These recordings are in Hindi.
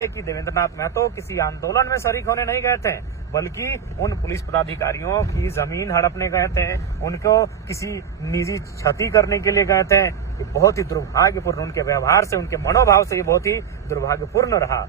कि देवेंद्रनाथ महतो किसी आंदोलन में शरीक होने नहीं गए थे, बल्कि उन पुलिस पदाधिकारियों की जमीन हड़पने गए थे, उनको किसी निजी क्षति करने के लिए गए थे। ये बहुत ही दुर्भाग्यपूर्ण, उनके व्यवहार से, उनके मनोभाव से ये बहुत ही दुर्भाग्यपूर्ण रहा।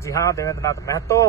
जी हाँ, देवेंद्रनाथ महतो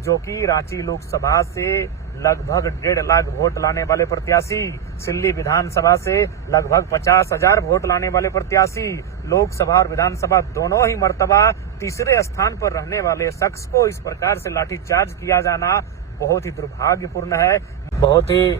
जो कि रांची लोकसभा से लगभग 1.5 लाख वोट लाने वाले प्रत्याशी, सिल्ली विधानसभा से लगभग 50,000 वोट लाने वाले प्रत्याशी, लोकसभा और विधानसभा दोनों ही मर्तबा तीसरे स्थान पर रहने वाले शख्स को इस प्रकार से लाठीचार्ज किया जाना बहुत ही दुर्भाग्यपूर्ण है। बहुत ही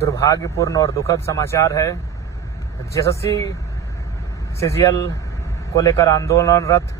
दुर्भाग्यपूर्ण और दुखद समाचार है। एसएससी सीजीएल को लेकर आंदोलनरत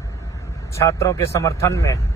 छात्रों के समर्थन में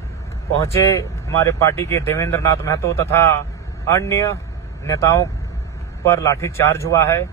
पहुंचे हमारे पार्टी के देवेंद्रनाथ महतो तथा अन्य नेताओं पर लाठीचार्ज हुआ है,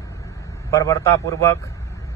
बर्बरतापूर्वक,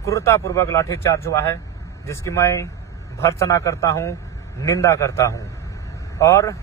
क्रूरतापूर्वक लाठीचार्ज हुआ है, जिसकी मैं भर्त्सना करता हूं, निंदा करता हूं। और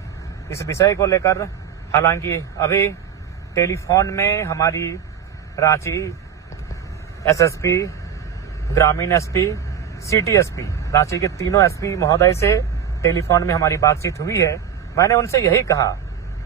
इस विषय को लेकर हालांकि अभी टेलीफोन में हमारी रांची एसएसपी, ग्रामीण एसपी, सिटी एसपी, रांची के तीनों एसपी महोदय से टेलीफोन में हमारी बातचीत हुई है। मैंने उनसे यही कहा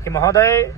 कि महोदय,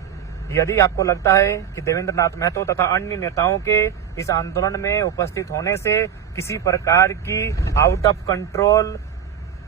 यदि आपको लगता है कि देवेंद्रनाथ महतो तथा अन्य नेताओं के इस आंदोलन में उपस्थित होने से किसी प्रकार की आउट ऑफ कंट्रोल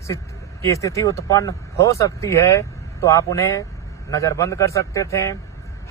की स्थिति उत्पन्न हो सकती है, तो आप उन्हें नजरबंद कर सकते थे,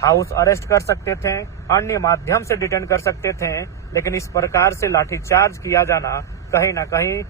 हाउस अरेस्ट कर सकते थे, अन्य माध्यम से डिटेन कर सकते थे। लेकिन इस प्रकार से लाठीचार्ज किया जाना कहीं न कहीं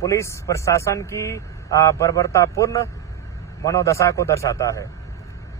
पुलिस प्रशासन की बर्बरतापूर्ण मनोदशा को दर्शाता है।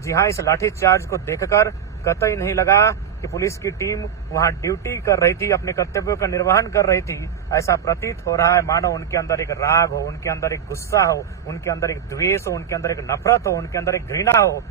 जी हाँ, इस लाठीचार्ज को देखकर कतई नहीं लगा कि पुलिस की टीम वहां ड्यूटी कर रही थी, अपने कर्तव्यों का निर्वहन कर रही थी। ऐसा प्रतीत हो रहा है मानो उनके अंदर एक राग हो, उनके अंदर एक गुस्सा हो, उनके अंदर एक द्वेष हो, उनके अंदर एक नफरत हो, उनके अंदर एक घृणा हो।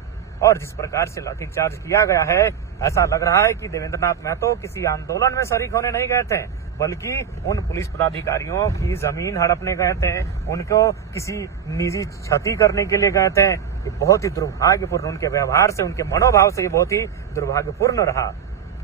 और जिस प्रकार से लाठीचार्ज किया गया है, ऐसा लग रहा है कि देवेंद्रनाथ महतो किसी आंदोलन में शरीक होने नहीं गए थे, बल्कि उन पुलिस पदाधिकारियों की जमीन हड़पने गए थे, उनको किसी निजी क्षति करने के लिए गए थे। ये बहुत ही दुर्भाग्यपूर्ण, उनके व्यवहार से, उनके मनोभाव से ये बहुत ही दुर्भाग्यपूर्ण रहा।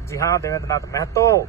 जी हाँ, देवेंद्रनाथ महतो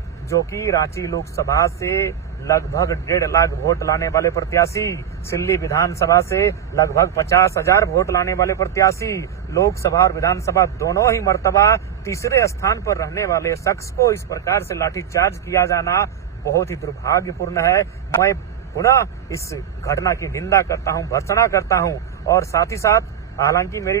जो कि रांची लोकसभा से लगभग 1.5 लाख वोट लाने वाले प्रत्याशी, सिल्ली विधानसभा से लगभग 50,000 वोट लाने वाले प्रत्याशी, लोकसभा और विधानसभा दोनों ही मर्तबा तीसरे स्थान पर रहने वाले शख्स को इस प्रकार से लाठीचार्ज किया जाना बहुत ही दुर्भाग्यपूर्ण है। मैं पुनः इस घटना की निंदा करता हूं, भर्त्सना करता हूं। और साथ ही साथ हालांकि मेरी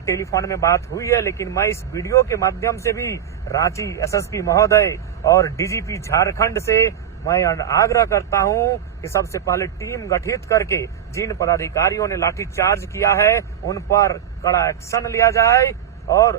टेलीफोन में बात हुई है, लेकिन मैं इस वीडियो के माध्यम से भी रांची एसएसपी महोदय और डीजीपी झारखंड से मैं आग्रह करता हूं कि सबसे पहले टीम गठित करके जिन पदाधिकारियों ने लाठीचार्ज किया है उन पर कड़ा एक्शन लिया जाए और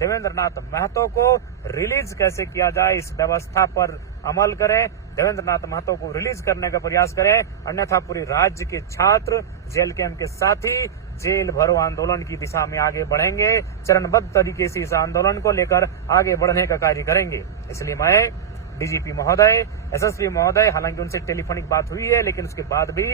देवेंद्रनाथ महतो को रिलीज कैसे किया जाए इस व्यवस्था पर अमल करें। देवेंद्रनाथ महतो को रिलीज करने का प्रयास करें, अन्यथा पूरे राज्य के छात्र, जेल कैंप के साथी जेल भरो आंदोलन की दिशा में आगे बढ़ेंगे, चरणबद्ध तरीके से इस आंदोलन को लेकर आगे बढ़ने का कार्य करेंगे। इसलिए मैं डीजीपी महोदय, एसएसपी महोदय, हालांकि उनसे टेलीफोनिक बात हुई है, लेकिन उसके बाद भी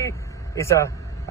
इस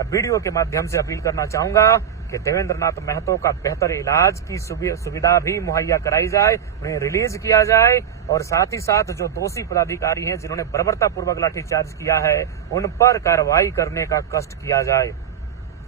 वीडियो के माध्यम से अपील करना चाहूंगा कि देवेंद्रनाथ महतो का बेहतर इलाज की सुविधा भी मुहैया कराई जाए, उन्हें रिलीज किया जाए और साथ ही साथ जो दोषी पदाधिकारी हैं जिन्होंने बर्बरतापूर्वक लाठीचार्ज किया है उन पर कार्रवाई करने का कष्ट किया जाए।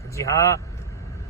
जी हाँ,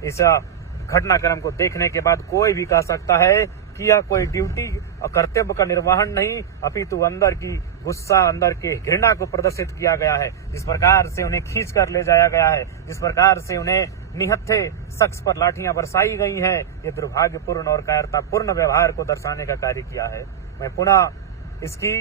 इस घटनाक्रम को देखने के बाद कोई भी कह सकता है कि यह कोई ड्यूटी और कर्तव्य का निर्वहन नहीं, अपितु अंदर की गुस्सा, अंदर के घृणा को प्रदर्शित किया गया है। जिस प्रकार से उन्हें खींच कर ले जाया गया है, जिस प्रकार से उन्हें निहत्थे शख्स पर लाठियां बरसाई गई हैं, ये दुर्भाग्यपूर्ण और कायरतापूर्ण व्यवहार को दर्शाने का कार्य किया है। मैं पुनः इसकी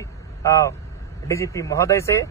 डीजीपी महोदय से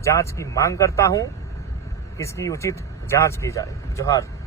जांच की मांग करता हूं, इसकी उचित जांच की जाए। जोहार।